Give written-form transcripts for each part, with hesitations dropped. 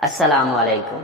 Assalamualaikum.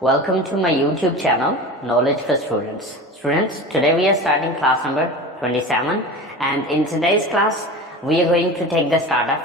Welcome to my YouTube channel, Knowledge for Students. Students, today we are starting class number 27, and in today's class, we are going to take the start of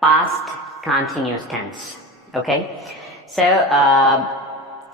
past continuous tense. Okay? So,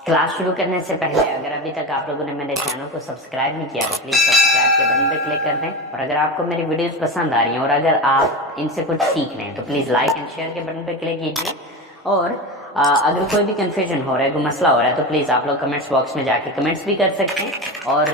class शुरू करने से पहले अगर अभी तक आप लोगों ने मेरे चैनल को सब्सक्राइब नहीं किया तो प्लीज सब्सक्राइब के बटन पे क्लिक कर दें। और अगर आपको मेरी वीडियोस पसंद आ रही हैं और अगर आप इनसे कुछ सीख रहे हैं तो प्लीज लाइक एंड शेयर के बटन पे क्लिक कीजिए। और अगर कोई भी कंफ्यूजन हो रहा है, कोई मसला हो रहा है तो प्लीज आप लोग कमेंट्स बॉक्स में जाके कमेंट्स भी कर सकते हैं। और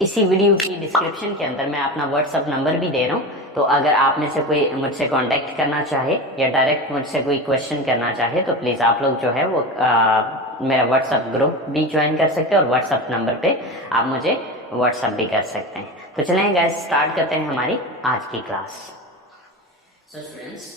इसी वीडियो की डिस्क्रिप्शन के अंदर मैं अपना व्हाट्सअप नंबर भी दे रहा हूँ, तो अगर आप में से कोई मुझसे कांटेक्ट करना चाहे या डायरेक्ट मुझसे कोई क्वेश्चन करना चाहे तो प्लीज़ आप लोग जो है वो मेरा व्हाट्सअप ग्रुप भी ज्वाइन कर सकते हैं और व्हाट्सअप नंबर पे आप मुझे व्हाट्सअप भी कर सकते हैं। तो चलें गाइस, स्टार्ट करते हैं हमारी आज की क्लास। सो स्टूडेंट्स,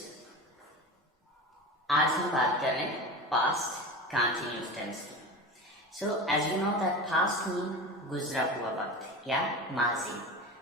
आज हम बात कर रहे हैं पास्ट कंटिन्यूअस टेंस की। So as you know that past mean गुजरा हुआ वक्त या माजी,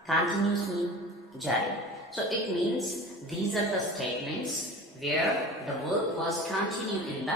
कंटिन्यूअस मीन जारी। So it means these are the statements where the work was continued in the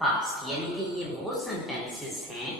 past, यानी कि ये वो sentences हैं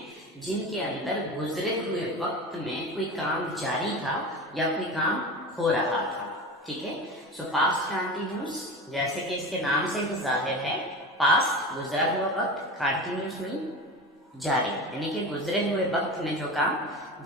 जिनके अंदर गुजरे हुए वक्त में कोई काम जारी था या कोई काम हो रहा था। ठीक है, सो पास्ट कंटिन्यूस, जैसे कि इसके नाम से ही जाहिर है, पास्ट गुजरा हुआ वक्त, कंटिन्यूस मीन जारी, यानी कि गुजरे हुए वक्त में जो काम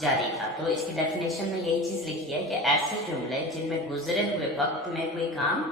जारी था। तो इसकी डेफिनेशन में यही चीज लिखी है कि ऐसे जुमले जिनमें गुजरे हुए वक्त में कोई काम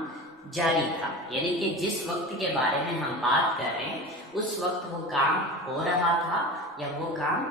जारी था, यानी कि जिस वक्त के बारे में हम बात कर रहे हैं उस वक्त वो काम हो रहा था या वो काम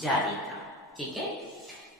जारी था। ठीक है,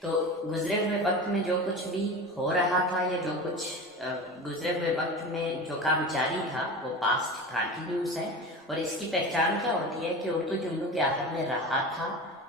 तो गुजरे हुए वक्त में जो कुछ भी हो रहा था या जो कुछ गुजरे हुए वक्त में जो काम जारी था वो पास्ट कंटिन्यूअस है। और इसकी पहचान क्या होती है कि उर्दू जुमलों के आखिर में रहा था,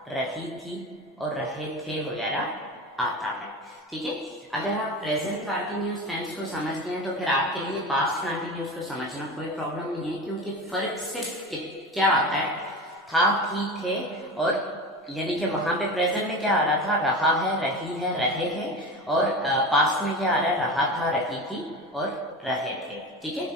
रही थी और रहे थे वगैरह आता है। ठीक है, अगर आप प्रेजेंट कंटिन्यूअस टेंस को समझ गए हैं तो फिर आपके लिए पास्ट कंटिन्यूअस को समझना कोई प्रॉब्लम नहीं है, क्योंकि फर्क सिर्फ क्या आता है, था, थी, थे, और यानी कि वहां पे प्रेजेंट में क्या आ रहा था, रहा है, रही है, रहे हैं, और पास्ट में क्या आ रहा है, रहा था, रही थी और रहे थे। ठीक है,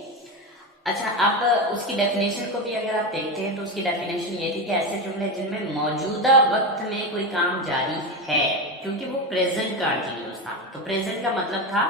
अच्छा, आप उसकी डेफिनेशन को भी अगर आप देखते हैं तो उसकी डेफिनेशन ये थी कि ऐसे जुमले जिनमें मौजूदा वक्त में कोई काम जारी है, क्योंकि वो प्रेजेंट कंटिन्यूअस था, तो प्रेजेंट का मतलब था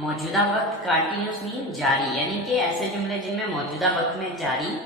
मौजूदा वक्त, कंटिन्यूअस मीन जारी, यानी कि ऐसे जुमले जिनमें मौजूदा वक्त में जारी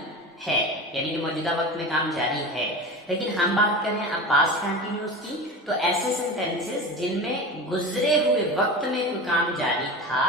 है, यानी कि मौजूदा वक्त में काम जारी है। लेकिन हम बात करें अब पास्ट कंटिन्यूअस की, तो ऐसे सेंटेंसेस जिनमें गुजरे हुए वक्त में कोई काम जारी था।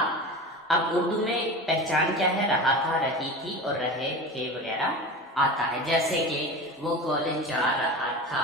अब उर्दू में पहचान क्या है, रहा था, रही थी और रहे थे वगैरह आता है। जैसे कि वो कॉलेज जा रहा था,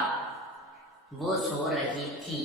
वो सो रही थी,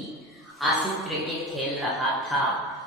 आसिफ क्रिकेट खेल रहा था।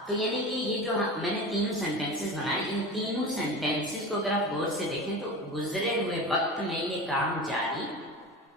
तो यानी कि ये जो मैंने तीनों सेंटेंसेस बनाए, इन तीनों सेंटेंसेस को अगर आप गौर से देखें तो गुजरे हुए वक्त में ये काम जारी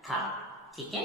था। ठीक है,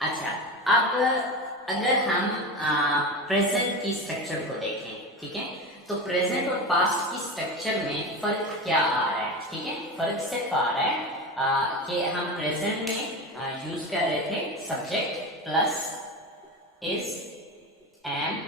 अच्छा, अब अगर हम प्रेजेंट की स्ट्रक्चर को देखें, ठीक है, तो प्रेजेंट और पास्ट की स्ट्रक्चर में फर्क क्या आ रहा है। ठीक है, फर्क सिर्फ आ रहा है कि हम प्रेजेंट में यूज कर रहे थे subject plus is, am,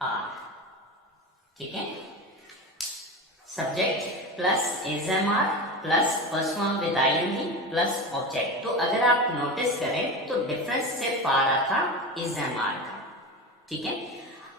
are. ठीक है, subject plus is, am, are plus first form with ING plus object. तो अगर आप नोटिस करें तो डिफरेंस सिर्फ आ रहा था इज, एम, आर का। ठीक है,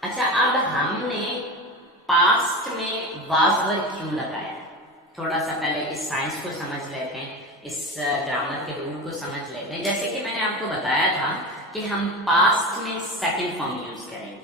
अच्छा, अब हमने पास्ट में वाज वर्ब क्यों लगाया, थोड़ा सा पहले इस साइंस को समझ लेते हैं, इस ग्रामर के रूल को समझ लेते हैं। जैसे कि मैंने आपको बताया था कि हम पास्ट में सेकंड फॉर्म यूज करेंगे,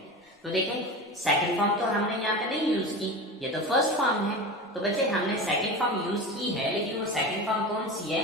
तो देखें सेकंड फॉर्म तो हमने यहाँ पे नहीं यूज की, ये तो फर्स्ट फॉर्म है। तो बच्चे हमने सेकंड फॉर्म यूज की है, लेकिन वो सेकंड फॉर्म कौन सी है,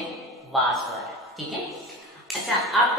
वाज वर्ब। ठीक है, अच्छा, आप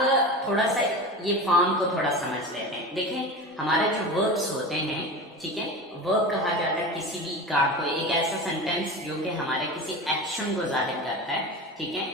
थोड़ा सा ये फॉर्म को थोड़ा समझ लेते हैं। देखें, हमारे जो वर्ब्स होते हैं, ठीक है, वर्ब कहा जाता है किसी भी काम को, एक ऐसा सेंटेंस जो कि हमारे किसी एक्शन को जाहिर करता है। ठीक है,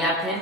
या फिर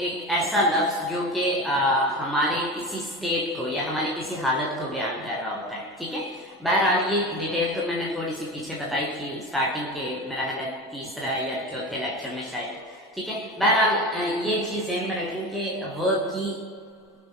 एक ऐसा लफ्ज जो कि हमारे किसी स्टेट को या हमारी किसी हालत को बयान कर रहा होता है। ठीक है, बहरहाल ये डिटेल तो मैंने थोड़ी सी पीछे बताई थी स्टार्टिंग के, मेरा है तीसरा या चौथे लेक्चर में शायद। ठीक है, बहरहाल ये चीज ध्यान में रखें कि वर्ब की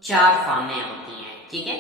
4 फॉर्में होती हैं। ठीक है,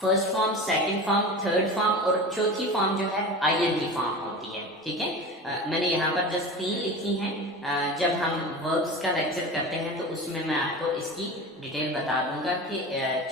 first form, second form, third form और चौथी फॉर्म जो है आईएनजी फॉर्म होती है। ठीक है, मैंने यहाँ पर जस्ट 3 लिखी हैं। जब हम वर्ब्स का लेक्चर करते हैं तो उसमें मैं आपको इसकी डिटेल बता दूंगा कि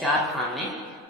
4 फॉर्में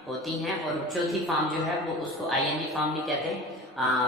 होती हैं, और चौथी फॉर्म जो है वो उसको आईएनजी फॉर्म भी कहते हैं,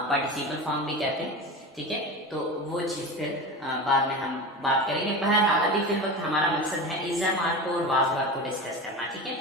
पार्टिसिपल फॉर्म भी कहते हैं। ठीक है, तो वो चीज फिर बाद में हम बात करेंगे। बहरहाल अभी फिर वक्त हमारा मकसद है इज़ामार को और वाज़वार को डिस्कस करना। ठीक है,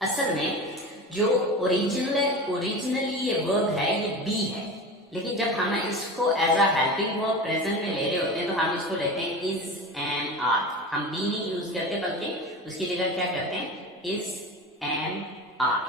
असल में जो ओरिजिनली ये वर्ब है ये बी है, लेकिन जब हम इसको as a helping verb present में ले रहे होते हैं तो हम इसको लेते हैं इज एंड आर। हम बी नहीं यूज करते, बल्कि उसकी जगह क्या करते हैं, इज एंड आर।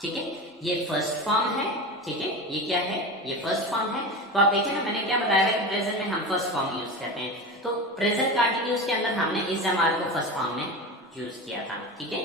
ठीक है, ये फर्स्ट फॉर्म है। ठीक है, ये क्या है, ये फर्स्ट फॉर्म है। तो आप देखिए ना, मैंने क्या बताया है कि प्रेजेंट में हम फर्स्ट फॉर्म यूज करते हैं, तो प्रेजेंट कंटिन्यूअस के अंदर हमने इज एंड आर को फर्स्ट फॉर्म में यूज किया था। ठीक है,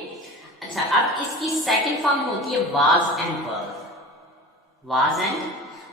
अच्छा, अब इसकी सेकंड फॉर्म होती है was and verb. Was and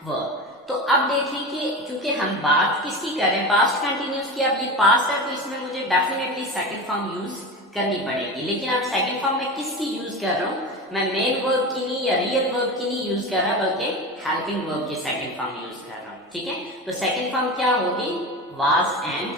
verb. तो अब देखें कि क्योंकि हम बात किसकी कर रहे हैं, पास्ट कंटिन्यूअस की। अब ये पास्ट है तो इसमें मुझे डेफिनेटली सेकंड फॉर्म यूज करनी पड़ेगी, लेकिन आप सेकंड फॉर्म में किसकी यूज कर रहा हूं, मैं मेन वर्ब की नहीं या रियल वर्ब की नहीं यूज कर रहा, बल्कि हेल्पिंग वर्ब की सेकंड फॉर्म यूज कर रहा हूं। ठीक है, तो सेकंड फॉर्म क्या होगी, वाज एंड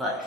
वर।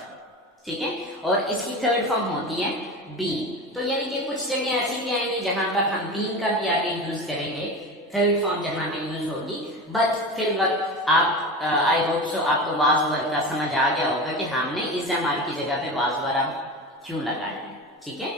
ठीक है, और इसकी थर्ड फॉर्म होती है बी। तो यानी कि कुछ जगह ऐसी भी आएंगी जहां पर हम बीन का भी आगे यूज करेंगे, थर्ड फॉर्म जहां में यूज होगी। बट फिर वक्त आप आई होप सो आपको वाज वर का समझ आ गया होगा कि हमने इज एम आर की जगह पे वाज वर अब क्यों लगाया है। ठीक है,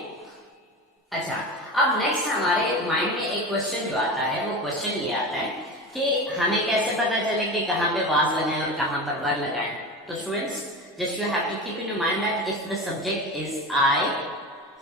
अच्छा, अब नेक्स्ट हमारे माइंड में एक क्वेश्चन जो आता है, वो क्वेश्चन ये आता है कि हमें कैसे पता चले कि कहाँ पे वाज लगाएं और कहाँ पर वर लगाएं। तो students, just you have to keep in your mind that if the subject is I,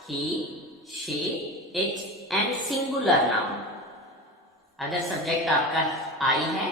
he, she, it and singular noun। अगर सब्जेक्ट आपका आई है,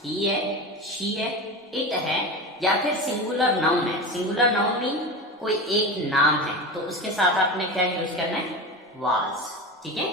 he है, she है, it है, या फिर सिंगुलर नाउन है। सिंगुलर नाउन मीन कोई एक नाम है, तो उसके साथ आपने क्या यूज करना है, was। ठीक है,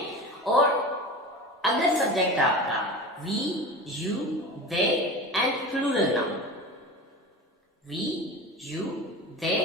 और अगर सब्जेक्ट आपका we, you, they and plural noun, we, you, they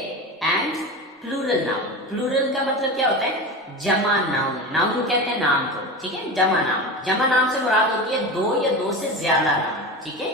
and plural noun. Plural का मतलब क्या होता है, जमा नाउन। नाउन कहते हैं नाम को। ठीक है, जमा नाउन। जमा नाम से मुराद होती है दो या दो से ज्यादा नाम। ठीक है,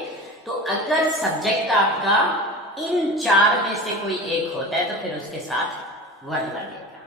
तो अगर सब्जेक्ट आपका इन 4 में से कोई एक होता है तो फिर उसके साथ वर लगेगा।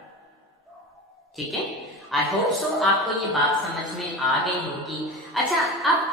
ठीक है, आई होप सो आपको ये बात समझ में आ गई होगी। अच्छा, अब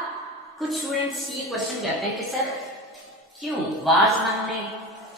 कुछ स्टूडेंट्स ये क्वेश्चन करते हैं कि सर क्यों वाज हमने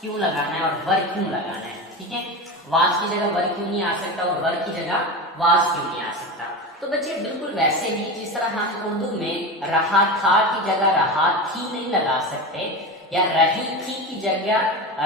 क्यों लगाना है और वर क्यों लगाना है। ठीक है, वाज की जगह वर क्यों नहीं आ सकता और वर की जगह वाज क्यों नहीं आ सकता। तो बच्चे बिल्कुल वैसे ही जिस तरह हम उर्दू में रहा था की जगह रहा थी नहीं लगा सकते, या रही थी की जगह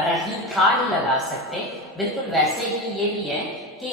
रही था नहीं लगा सकते, बिल्कुल वैसे ही ये भी है कि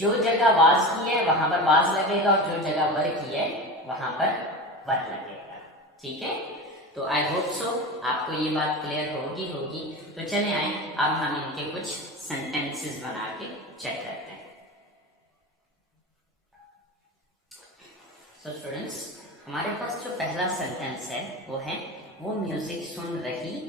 जो जगह वाज की है वहां पर वाज लगेगा और जो जगह वर की है वहां पर वर लगेगा। ठीक है, तो आई होप सो आपको ये बात क्लियर होगी। तो चले आए, अब हम इनके कुछ सेंटेंसेस बना के चेक करते हैं। सो स्टूडेंट्स, हमारे पास जो पहला सेंटेंस है वो म्यूजिक सुन रही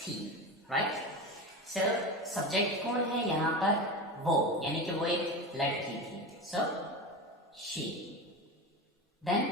थी। राइट, सर सब्जेक्ट कौन है यहाँ पर, वो, यानी कि वो एक लड़की थी। So she. Then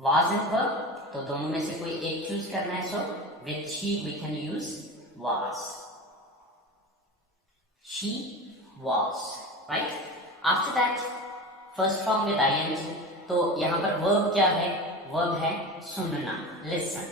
was and verb, तो दोनों में से कोई एक चूज करना है। So with she we can use was. She was. Right, after that first form with ING, तो यहां पर वर्ब क्या है, वर्ब है सुनना, लिसन।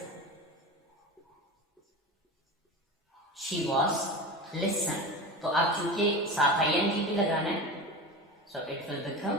शी वाज लिसन, तो आप चूंकि साथ आईएनजी भी लगाना है, so it will become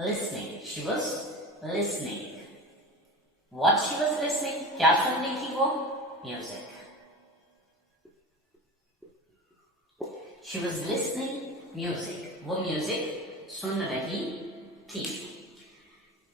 listening. She was listening. What she was listening, क्या सुन रही थी वो, music. She was listening music, वो म्यूजिक सुन रही थी।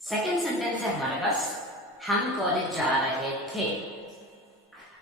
सेकेंड सेंटेंस है हमारे पास, हम कॉलेज जा रहे थे।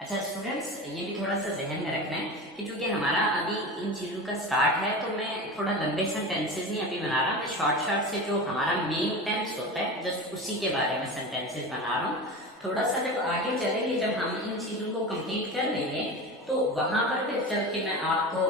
अच्छा स्टूडेंट्स, ये भी थोड़ा सा जहन में रखना है कि चूंकि हमारा अभी इन चीजों का स्टार्ट है, तो मैं थोड़ा लंबे सेंटेंसेस नहीं अभी बना रहा, मैं शॉर्ट से जो हमारा मेन टेंस होता है जस्ट उसी के बारे में सेंटेंसेस बना रहा हूँ। थोड़ा सा जब आगे चलेंगे, जब हम इन चीजों को कंप्लीट कर लेंगे, तो वहां पर फिर चल के मैं आपको,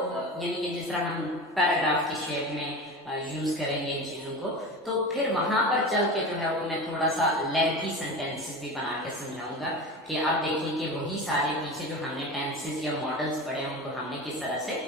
यानी कि जिस तरह हम पैराग्राफ की शेप में यूज करेंगे इन चीजों को, तो फिर वहां पर चल के जो है वो मैं थोड़ा सा लेंथी सेंटेंसेस भी बना के समझाऊंगा कि आप देखिए कि वही सारे पीछे जो हमने टेंसेस या मॉडल्स पढ़े हैं उनको हमने किस तरह से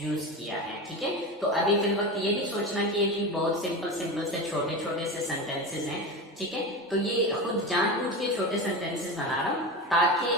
यूज किया है। ठीक है, तो अभी फिर वक्त ये नहीं सोचना कि ये जी बहुत सिंपल सिंपल से छोटे छोटे से सेंटेंसेस हैं। ठीक है, तो ये खुद जानबूझ के छोटे सेंटेंसेस बना रहा हूँ ताकि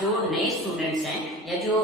जो नए स्टूडेंट्स हैं या जो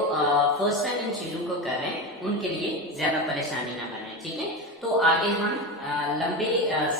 फर्स्ट टाइम इन चीजों को कर रहे हैं उनके लिए ज्यादा परेशानी ना बने। ठीक है, तो आगे हम लंबे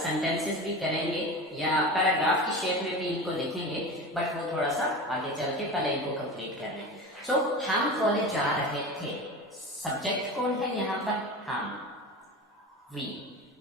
सेंटेंसेस भी करेंगे या पैराग्राफ की शेप में भी इनको लिखेंगे, बट वो थोड़ा सा आगे चल के पहले इनको कंप्लीट कर लें। सो हम कॉलेज जा रहे थे, सब्जेक्ट कौन है यहाँ पर? हम, वी।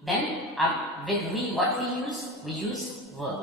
देन अब with we what we use verb,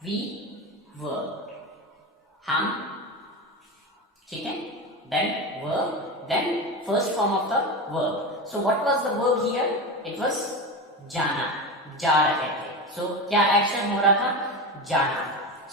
we verb, हम। ठीक है, then verb, then first form of the verb. So what was the verb here? It was जाना, जा रहे थे। So क्या एक्शन हो रहा था? जाना।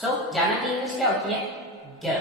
So जाना की इंग्लिश क्या होती है? Go.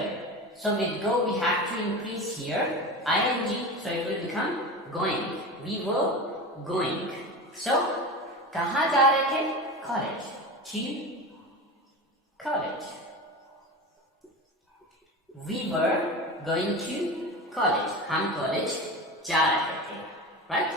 So with go we have to increase here ing, so it will become going. We were going. So कहाँ जा रहे थे? College. To college. We were going to college. हम कॉलेज जा रहे थे, राइट।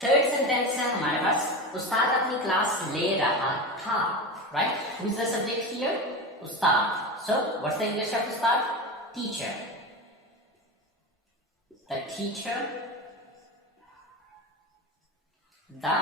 थर्ड सेंटेंस है हमारे पास, उस्ताद अपनी क्लास ले रहा था, right. Who is the subject here? उस्ताद। So what's the English of उस्ताद? Teacher. The teacher, the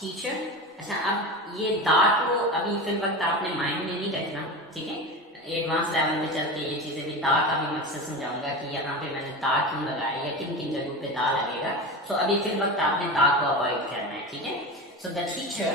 teacher. अच्छा, अब ये दा को अभी फिल वक्त आपने माइंड में नहीं रखना, ठीक है। एडवांस लेवल में चल के ये चीजें भी दा का भी मकसद समझाऊंगा कि यहाँ पे मैंने दा क्यों लगाया या किन किन जगहों पे दा लगेगा। सो अभी फिर वक्त आपने दा को अवॉइड करना है, ठीक है। So the teacher,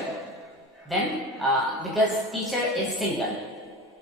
then because teacher is single,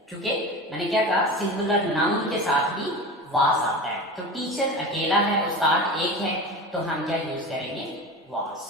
क्योंकि मैंने क्या कहा, सिंगुलर नाउन के साथ भी वास आता है। तो टीचर अकेला है, उस्ताद एक है, तो हम क्या यूज करेंगे? वास।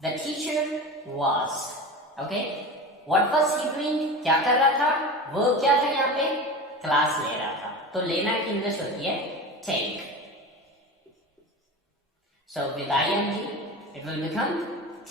द टीचर वास। Okay, What was he doing? क्या कर रहा था? वो क्या था यहाँ पे? क्लास ले रहा था। तो लेना की इंग्लिश होती है take. So with ing it will become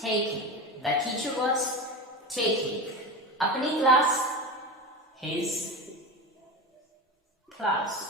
taking. The teacher was taking अपनी class, his class.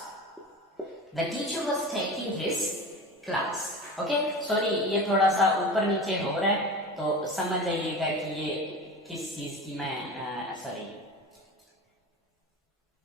The teacher was taking his class. Okay, sorry ये थोड़ा सा ऊपर नीचे हो रहा है, तो समझ जाइएगा कि ये किस चीज की मैं सॉरी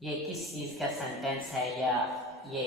ये किस चीज का सेंटेंस है या ये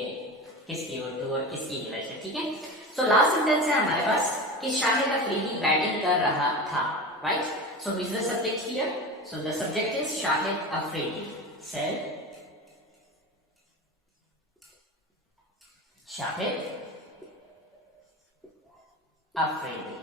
किसकी उर्दू और किसकी इंग्लिश है, ठीक है। सो लास्ट सेंटेंस है हमारे पास कि शाहिद अफरीदी बैटिंग कर रहा था, right. So which is the subject here? So the subject is Shahid Afridi said, Shahid Afridi.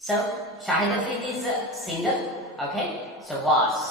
So Shahid Afridi is single, okay? So was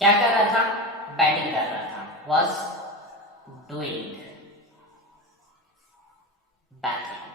क्या कर रहा था? बैटिंग कर रहा था। Was doing batting.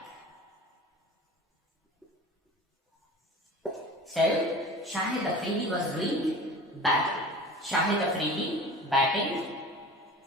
So Shahid Afridi was doing batting. Shahid Afridi batting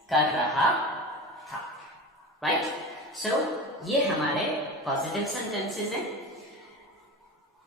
कर रहा था, right? So ये हमारे पॉजिटिव सेंटेंसेस हैं।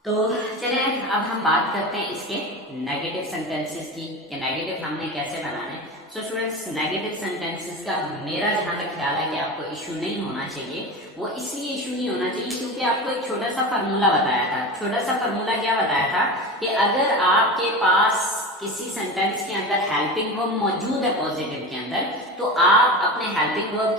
तो चलिए अब हम बात करते हैं इसके नेगेटिव सेंटेंसेस की कि नेगेटिव हमने कैसे बनाना है। सो स्टूडेंट्स, नेगेटिव सेंटेंसेस का मेरा जहां तक ख्याल है कि आपको इशू नहीं होना चाहिए। वो इसलिए इशू नहीं होना चाहिए क्योंकि आपको एक छोटा सा फार्मूला बताया था। छोटा सा फार्मूला क्या बताया था कि अगर आपके पास किसी सेंटेंस के अंदर हेल्पिंग वर्ब मौजूद है पॉजिटिव के अंदर, तो आप अपने हेल्पिंग वर्ब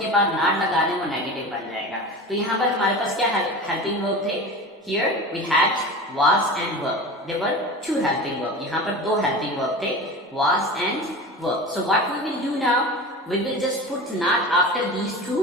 के बाद नॉट लगा दें, वो नेगेटिव बन जाएगा। तो यहाँ पर हमारे पास क्या हेल्पिंग वर्ब थे? Here we had was and were. There were two helping verb. यहाँ पर दो helping verb थे, was and were. So what we will do now? We will just put not after these two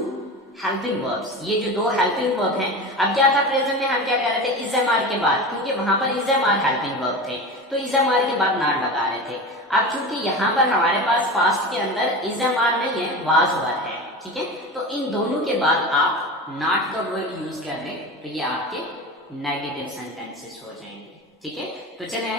helping verbs. ये जो दो helping verb हैं, अब क्या था प्रेजेंट में हम क्या कह रहे थे? is am are के बाद, क्योंकि वहां पर is am are helping verb थे, तो is am are के बाद not लगा रहे थे। अब चूंकि यहाँ पर हमारे पास past के अंदर is am are नहीं है, was were है, ठीक है। तो इन दोनों के बाद आप not का वर्ड यूज कर दें तो ये आपके नेगेटिव सेंटेंसेस हो जाएंगे, ठीक है। तो चलिए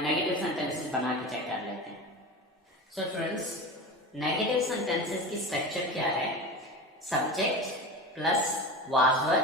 नेगेटिव सेंटेंसेस बना के चेक कर लेते हैं। सो स्टूडेंट्स, नेगेटिव सेंटेंसेस की स्ट्रक्चर क्या है? Subject plus was were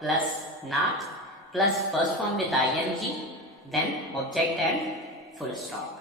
plus not plus first form with ing then object and full stop.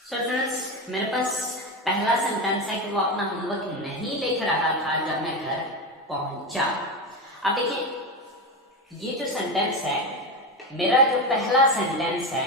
So students, मेरे पास पहला सेंटेंस है कि वो अपना होमवर्क नहीं लिख रहा था जब मैं घर पहुंचा। अब देखिए, ये जो सेंटेंस है, मेरा जो पहला सेंटेंस है,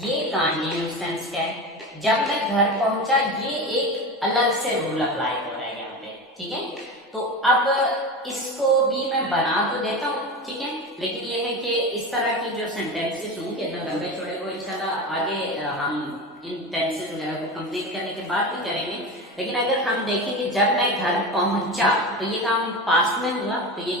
ये कंटीन्यूअस टेंस का है। जब मैं घर पहुंचा, ये एक अलग से रूल अप्लाई हो रहा है यहाँ पे, ठीक है। तो अब इसको भी मैं बना तो देता हूँ, ठीक है, लेकिन ये है कि इस तरह की जो सेंटेंसेस होंगे ना लंबे चौड़े, वो इंशाल्लाह आगे हम इन टेंसेस वगैरह को कंप्लीट करने के बाद भी करेंगे। लेकिन अगर हम देखें कि जब मैं घर पहुंचा, तो ये काम पास्ट में हुआ, तो ये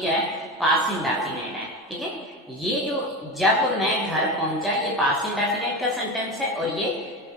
क्या है? पास्ट इंडेफिनिट है, ठीक है। ये जो जब मैं घर पहुंचा, ये पास्ट इंडेफिनिट का सेंटेंस है और ये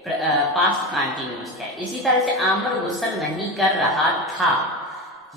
पास्ट कंटीन्यूअस है। इसी तरह से आमर गुस्ल नहीं कर रहा था,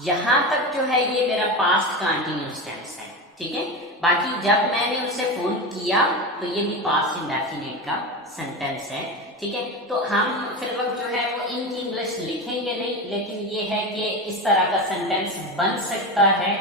यहां तक जो है ये मेरा पास्ट कंटीन्यूअस टेंस है, ठीक है। बाकी जब मैंने उसे फोन किया, तो ये भी पास्ट इंडेफिनिट का सेंटेंस है, ठीक है। तो हम फिर वक्त जो है वो इनकी इंग्लिश लिखेंगे नहीं, लेकिन ये है कि इस तरह का सेंटेंस बन सकता है,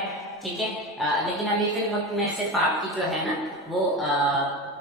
ठीक है। लेकिन अभी फिर वक्त में सिर्फ आपकी जो है ना वो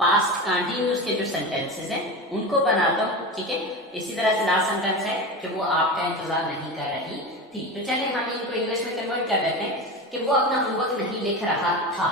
पास्ट कंटीन्यूअस के जो सेंटेंसेस हैं उनको बनाता हूँ, ठीक है। इसी तरह से लास्ट सेंटेंस है कि वो आपका इंतजार नहीं कर रही थी। तो चलिए हम इनको इंग्लिश में कन्वर्ट कर देते हैं कि वो अपना होमवर्क नहीं लिख रहा था।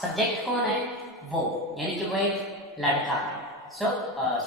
सब्जेक्ट कौन है? वो, यानी कि वो एक लड़का है। सो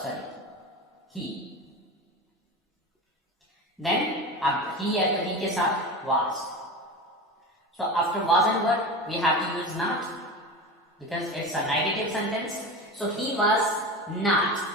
सॉरी, ही। देन अब ही है तो ही के साथ was. So after was and were we have to use not because it's a negative sentence. So he was not.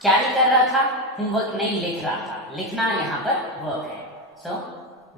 क्या नहीं कर रहा था? होमवर्क नहीं लिख रहा था। लिखना यहाँ पर वर्क है। So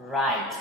write.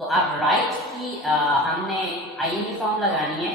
तो अब write की हमने ing फॉर्म लगानी है।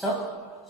So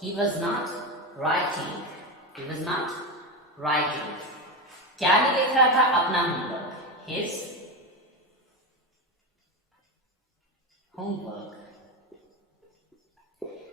he was not writing. He was not writing. क्या नहीं लिख रहा था? अपना homework, his homework.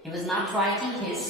He was not writing his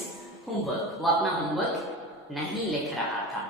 homework. वो अपना होमवर्क नहीं लिख रहा था।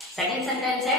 सेकेंड सेंटेंस है,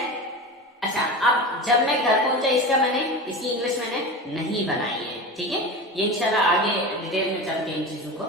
अच्छा, अब जब मैं घर पहुंचा, इसका मैंने इसकी इंग्लिश मैंने नहीं बनाई है, ठीक है। ये इंशाल्लाह आगे डिटेल में चल के इन चीजों को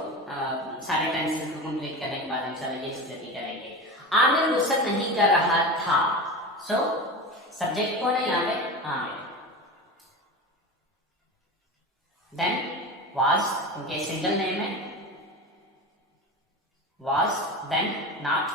सारे टेंसेस को कंप्लीट करने के बाद इंशाल्लाह ये चीजें भी करेंगे। आमिर गुस्सा नहीं कर रहा था। सो सब्जेक्ट कौन है यहाँ पे? आमिर। देन was, उनके सिंगल नेम है, was, then not.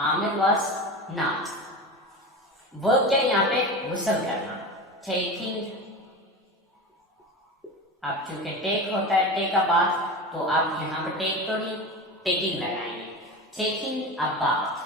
Aamir was not. Verb क्या यहाँ पे? गुस्ल करना, taking. अब चूंकि टेक होता है, टेक अ बाथ, तो आप यहाँ पे टेक तो नहीं, टेकिंग लगाएंगे, taking a bath.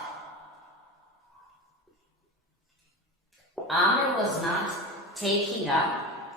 Aamir was not taking a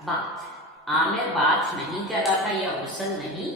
bath. Aamir बात नहीं कर रहा था या गुस्ल नहीं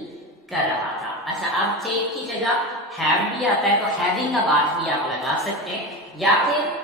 कर रहा था। अच्छा, अब टेक की जगह हैव भी आता है, तो हैविंग अ बाथ भी आप लगा सकते हैं, या फिर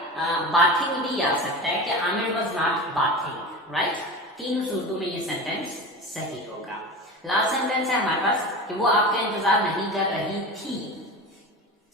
बाथिंग भी आ सकता है कि Aamir was not bathing, right. तीनों सूरतों में ये सेंटेंस सही होगा। लास्ट सेंटेंस है हमारे पास कि वो आपका इंतजार नहीं कर रही थी।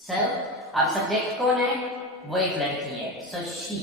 सर, अब सब्जेक्ट कौन है? वो एक लड़की है, सो शी।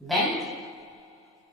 देन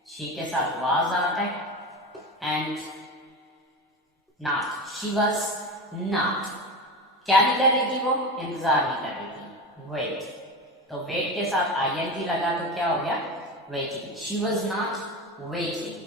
शी के साथ was आता है and not. She was not. क्या नहीं कर रही थी वो? इंतजार नहीं कर रही थी, wait. तो wait के साथ ing लगा तो क्या हो गया? waiting. She was not waiting.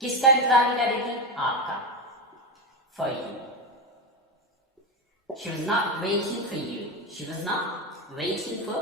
किसका इंतजार नहीं कर रही थी? आपका, for you. She was not waiting for you. She was not waiting for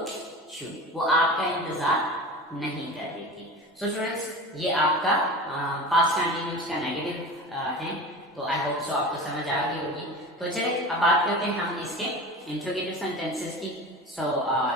you. वो आपका इंतजार नहीं कर रही थी। सो स्टूडेंट्स, ये आपका पास्ट कंटीन्यूअस का नेगेटिव है, तो आई होप सो आपको समझ आ गई होगी। तो चलिए अब बात करते हैं हम इसके इंट्रोगेटिव सेंटेंसेस की। सो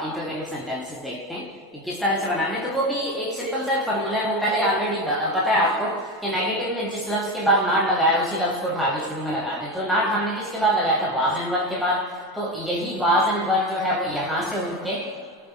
इंट्रोगेटिव सेंटेंसेस देखते हैं कि किस तरह से बनाने। तो वो भी एक सिंपल सा फॉर्मूला है, वो पहले ऑलरेडी पता है आपको कि नेगेटिव में जिस लफ्ज के बाद नॉट लगाया उसी लफ्ज को उठा के शुरू में लगा दें। तो नॉट हमने किसके बाद लगाया था? वाज एंड वर के बाद। तो यही वाज एंड वर जो है वो यहाँ से उठ के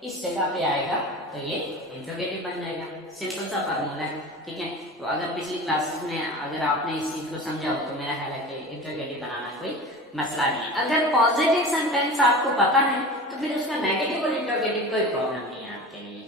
इस जगह पे आएगा, तो ये इंट्रोगेटिव बन जाएगा। सिंपल सा फार्मूला है, ठीक है। तो अगर पिछली क्लासेस में अगर आपने इस चीज को समझा हो, तो मेरा ख्याल है कि इंट्रोगेटिव बनाना कोई मसला नहीं है। अगर पॉजिटिव सेंटेंस आपको पता है, तो फिर उसका नेगेटिव और इंट्रोगेटिव कोई प्रॉब्लम नहीं है आपके लिए,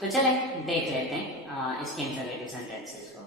तो चलें देख लेते हैं इसके इंट्रोगेटिव सेंटेंसेस को।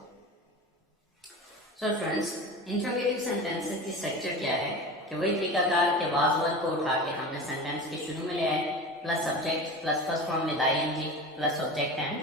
सो फ्रेंड्स, इंट्रोगेटिव सेंटेंसेस की स्ट्रक्चर क्या है कि वही तरीकाकार के वाज वर्ड को उठा के हमने सेंटेंस के शुरू में ले आए, plus subject plus first form with ING plus object and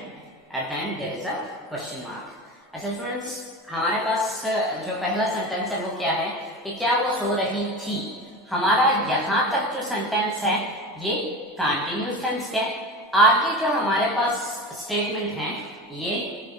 at the end there is a question mark. अच्छा स्टूडेंट्स, हमारे पास जो पहला सेंटेंस है वो क्या है कि क्या वो सो रही थी। हमारा यहाँ तक जो सेंटेंस है ये कंटिन्यूअस टेंस है। आगे जो हमारे पास स्टेटमेंट है ये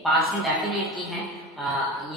पास्ट इंडेफिनिट की है।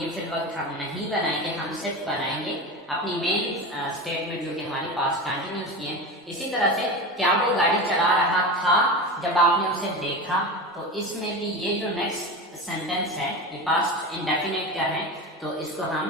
ये फिर वक्त हम नहीं बनाएंगे, हम सिर्फ बनाएंगे अपनी मेन स्टेटमेंट जो कि हमारी पास्ट कंटिन्यूअस की है। इसी तरह से क्या वो गाड़ी चला रहा था जब आपने उसे देखा, तो इसमें भी ये जो नेक्स्ट सेंटेंस है ये पास्ट इंडेफिनिट का है, तो इसको हम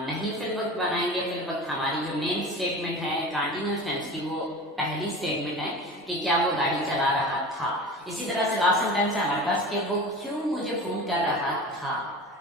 नहीं फिल वक्त बनाएंगे। फिल वक्त हमारी जो मेन स्टेटमेंट है कंटिन्यूअस टेंस की वो पहली स्टेटमेंट है कि क्या वो गाड़ी चला रहा था। इसी तरह से लास्ट सेंटेंस है हमारे पास कि वो क्यों मुझे फोन कर रहा था,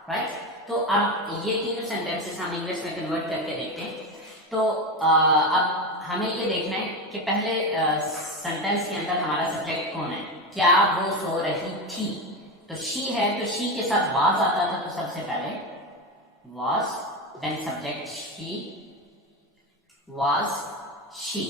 राइट। तो अब ये तीनों सेंटेंसेस हम इंग्लिश में कन्वर्ट करके देखते हैं। तो अब हमें ये देखना है कि पहले सेंटेंस के अंदर हमारा सब्जेक्ट कौन है। क्या वो सो रही थी, तो शी है, तो शी के साथ वाज आता था, तो सबसे पहले was, then subject she, was she.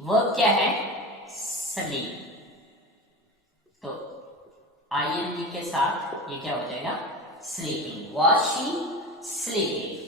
Verb क्या है, स्लीप, तो आईएनजी के साथ ये क्या हो जाएगा, स्लीपिंग। Was she sleeping.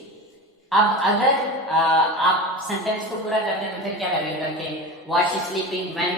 अब अगर आप सेंटेंस को पूरा करते हैं तो फिर क्या लगेगा कि was she sleeping when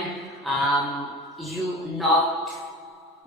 you knocked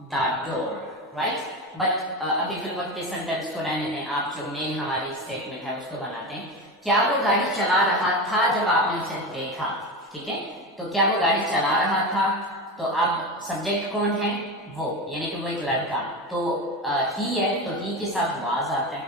the door, right? But अभी फिर वक्त इस सेंटेंस को रहने दें, आप जो मेन हमारी स्टेटमेंट है उसको बनाते हैं। क्या वो गाड़ी चला रहा था जब आपने उसे देखा, ठीक है। तो क्या वो गाड़ी चला रहा था, तो अब सब्जेक्ट कौन है, वो, यानी कि वो एक लड़का, तो ही है, तो ही के साथ वाज आता है,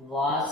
was,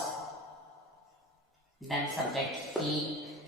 then subject he,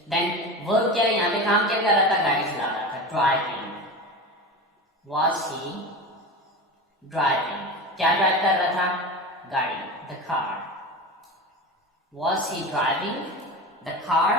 then verb क्या है, यहाँ पे काम क्या कर रहा था, गाड़ी चला रहा था, ड्राइविंग। Was he driving? क्या ड्राइव कर रहा था, गाड़ी, the car. Was he driving the car?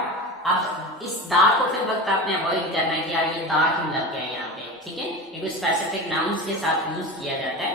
अब इस दा को फिर वक्त आपने अवॉइड करना है कि यार ये दा क्यों लग गया यहाँ पे, ठीक है। ये कोई स्पेसिफिक नाउन्स के साथ यूज किया जाता है,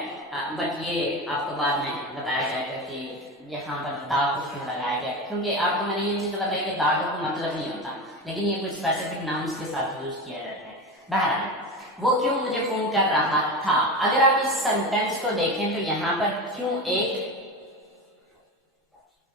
बट ये आपको बाद में बताया जाएगा कि यहाँ पर दा को क्यों लगाया गया, क्योंकि आपको मैंने ये चीज बताई कि दा का कोई मतलब नहीं होता, लेकिन ये कुछ स्पेसिफिक नाउन्स के साथ यूज किया जाता है। बहरहाल, वो क्यों मुझे फोन कर रहा था। अगर आप इस सेंटेंस को देखें तो यहाँ पर क्यों एक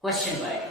क्वेश्चन वर्ड,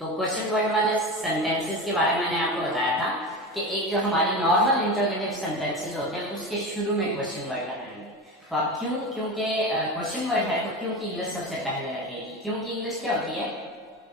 तो क्वेश्चन वर्ड वाले सेंटेंसेस के बारे में मैंने आपको बताया था कि एक जो हमारी नॉर्मल इंटरोगेटिव सेंटेंसेस होते हैं उसके शुरू में क्वेश्चन वर्ड लगाएंगे। तो आप क्यों, क्योंकि क्वेश्चन वर्ड है तो क्यों की इंग्लिश सबसे पहले लगेगी। क्यों की इंग्लिश क्या होती है,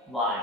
वाई,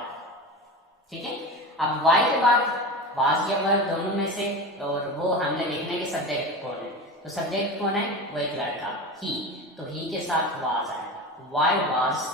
ठीक है। अब वाई के बाद वाज या वर्ब दोनों में से, और वो हमने देखना है कि सब्जेक्ट कौन है, तो सब्जेक्ट कौन है, वो एक लड़का, ही, तो ही के साथ वाज आएगा, why was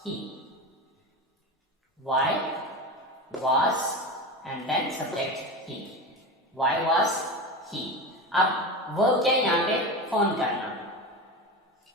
he, why was and then subject he, why was he. अब वर्ब क्या है यहाँ पे, फोन करना,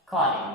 कॉलिंग।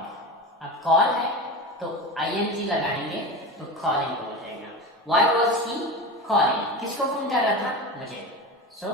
अब कॉल है तो आईएनजी लगाएंगे तो कॉलिंग हो जाएगा। वाई वाज ही कॉलिंग, किसको फोन कर रहा था, मुझे, so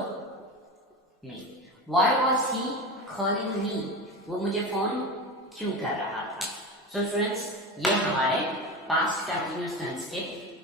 me. Why was he calling me, वो मुझे फोन क्यों कर रहा था। सो स्टूडेंट्स, ये हमारे पास्ट कंटिन्यूअस टेंस के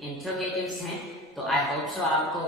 इंट्रोगेटिव्स हैं। तो आई होप सो आपको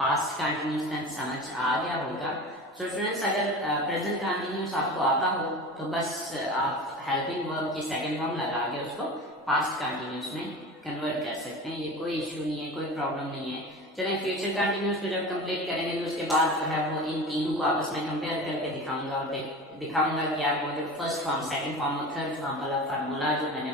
पास्ट कंटिन्यूअस टेंस समझ आ गया होगा। सो स्टूडेंट्स, अगर प्रेजेंट कंटिन्यूअस आपको आता हो तो बस आप हेल्पिंग वर्ब की सेकंड फॉर्म लगा के उसको पास्ट कंटिन्यूअस में कन्वर्ट कर सकते हैं। ये कोई इशू नहीं है, कोई प्रॉब्लम नहीं है। चलें, फ्यूचर कंटिन्यूअस को जब कंप्लीट करेंगे तो उसके बाद जो है वो इन तीनों को आपस में कंपेयर करके दिखाऊंगा और दिखाऊंगा कि आपको जो फर्स्ट फॉर्म, सेकंड फॉर्म और थर्ड फॉर्म वाला फार्मूला जो मैंने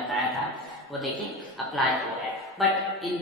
बताया था वो देखें अप्लाई हो रहा है। बट इन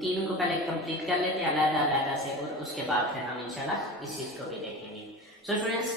तीनों को पहले कंप्लीट कर लेते हैं अलग-अलग से, और उसके बाद फिर हम इंशाल्लाह इस चीज को भी देखेंगे। सो स्टूडेंट्स,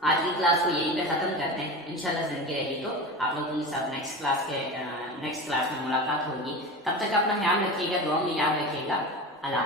आज की क्लास को यहीं पे खत्म करते हैं। इंशाल्लाह जिंदगी रही तो आप लोगों के साथ नेक्स्ट क्लास में मुलाकात होगी। तब तक अपना ख्याल रखिएगा, दुआ में याद रखिएगा। अल्लाह।